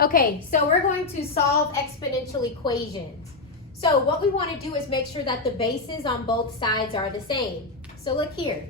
Okay, so we're going to solve exponential equations. So what we want to do is make sure that the bases on both sides are the same. So look here.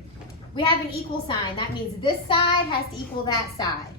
We have an equal sign. That means this side has to equal that side.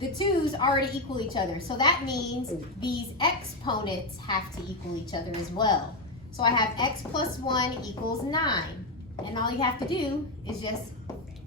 The 2's already equal each other. So that means these exponents have to equal each other as well. So I have x plus 1 equals 9. And all you have to do is just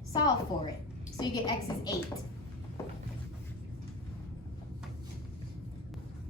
solve for it. So you get x is 8.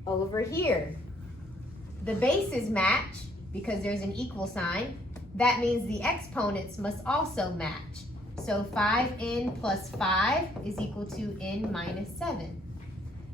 Over here, the bases match because there's an equal sign. That means the exponents must also match. So 5n plus 5 is equal to n minus 7.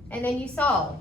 And then you solve.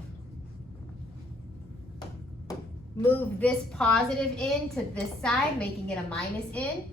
Move this positive n to this side, making it a minus n.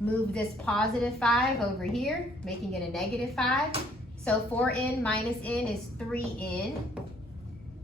Move this positive 5 over here, making it a negative 5. So 4n minus n is 3n.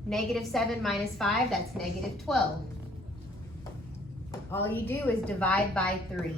Negative 7 minus 5, that's negative 12. All you do is divide by 3.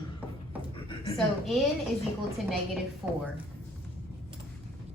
So n is equal to negative 4.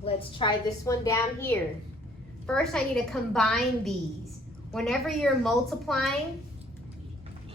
Let's try this one down here. First, I need to combine these. Whenever you're multiplying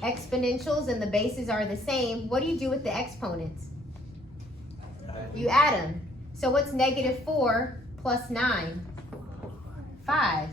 exponentials and the bases are the same, what do you do with the exponents? You add them. So what's negative 4 plus 9? 5.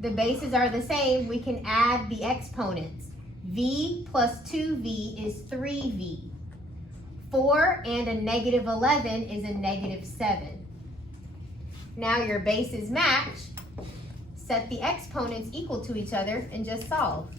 The bases are the same, we can add the exponents. V plus 2v is 3v. 4 and a negative 11 is a negative 7. Now your bases match. Set the exponents equal to each other and just solve.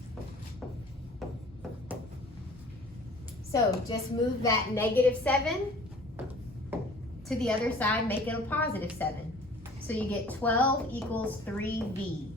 So just move that negative 7 to the other side, make it a positive 7. So you get 12 equals 3v.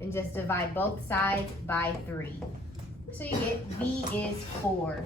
And just divide both sides by 3. So you get v is 4.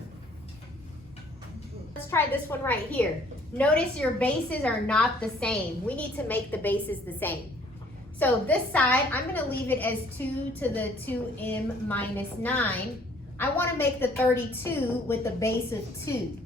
Let's try this one right here. Notice your bases are not the same. We need to make the bases the same. So this side, I'm going to leave it as 2 to the 2m minus 9. I want to make the 32 with a base of 2.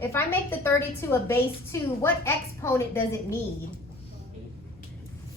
If I make the 32 a base 2, what exponent does it need?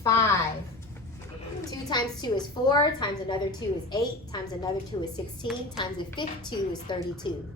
5. 2 times 2 is 4, times another 2 is 8, times another 2 is 16, times a fifth 2 is 32.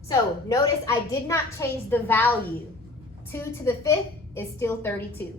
So notice I did not change the value. 2 to the fifth is still 32.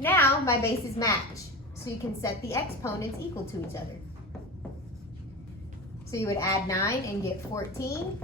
Now my bases match, so you can set the exponents equal to each other. So you would add 9 and get 14,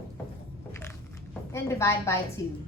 and divide by 2.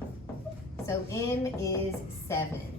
So n is 7.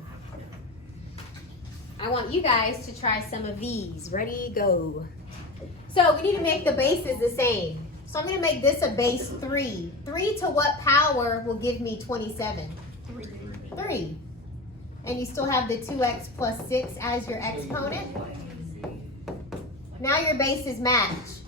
I want you guys to try some of these. Ready, go. So we need to make the bases the same. So I'm going to make this a base 3. 3 to what power will give me 27? 3. And you still have the 2x plus 6 as your exponent. Now your bases match.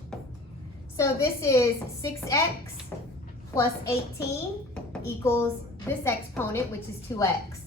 So this is 6x plus 18 equals this exponent, which is 2x.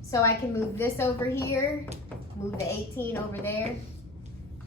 So I can move this over here, move the 18 over there.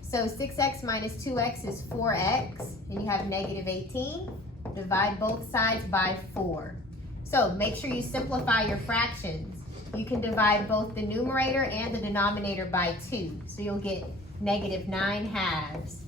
So 6x minus 2x is 4x, and you have negative 18. Divide both sides by 4. So make sure you simplify your fractions. You can divide both the numerator and the denominator by 2. So you'll get negative 9 halves.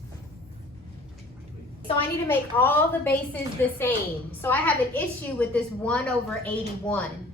So I need to make all the bases the same. So I have an issue with this 1 over 81.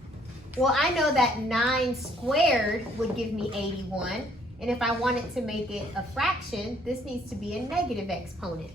Well, I know that 9 squared would give me 81. And if I wanted to make it a fraction, this needs to be a negative exponent.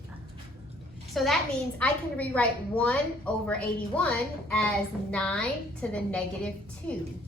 So that means I can rewrite 1 over 81 as 9 to the negative 2.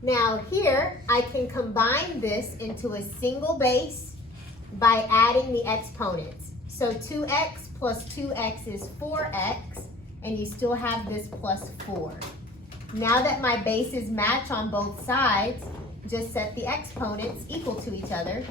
Now here, I can combine this into a single base by adding the exponents. So 2x plus 2x is 4x, and you still have this plus 4. Now that my bases match on both sides, just set the exponents equal to each other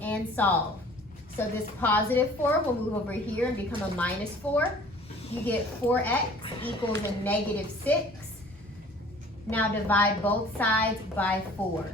and solve. So this positive 4 will move over here and become a minus 4. You get 4x equals a negative 6. Now divide both sides by 4.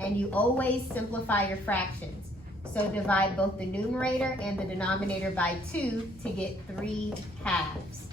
And you always simplify your fractions. So divide both the numerator and the denominator by 2 to get 3 halves.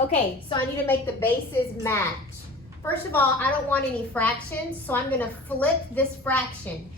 Okay, so I need to make the bases match. First of all, I don't want any fractions, so I'm gonna flip this fraction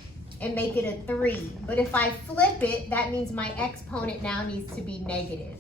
and make it a 3. But if I flip it, that means my exponent now needs to be negative.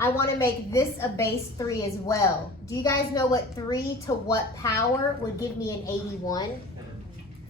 I want to make this a base 3 as well. Do you guys know what 3 to what power would give me an 81?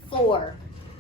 4.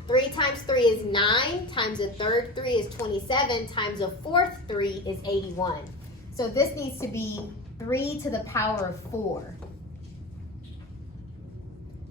3 times 3 is 9, times a third 3 is 27, times a fourth 3 is 81. So this needs to be 3 to the power of 4.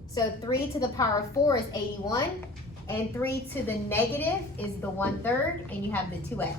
So 3 to the power of 4 is 81, and 3 to the negative is the 1/3, and you have the 2x.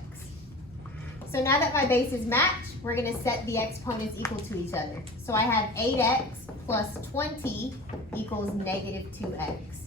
So now that my bases match, we're going to set the exponents equal to each other. So I have 8x plus 20 equals negative 2x.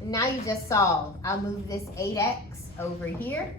And now you just solve. I'll move this 8x over here.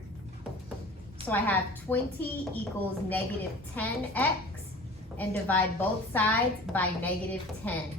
So I have 20 equals negative 10x, and divide both sides by negative 10.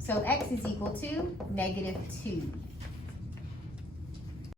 So x is equal to negative 2.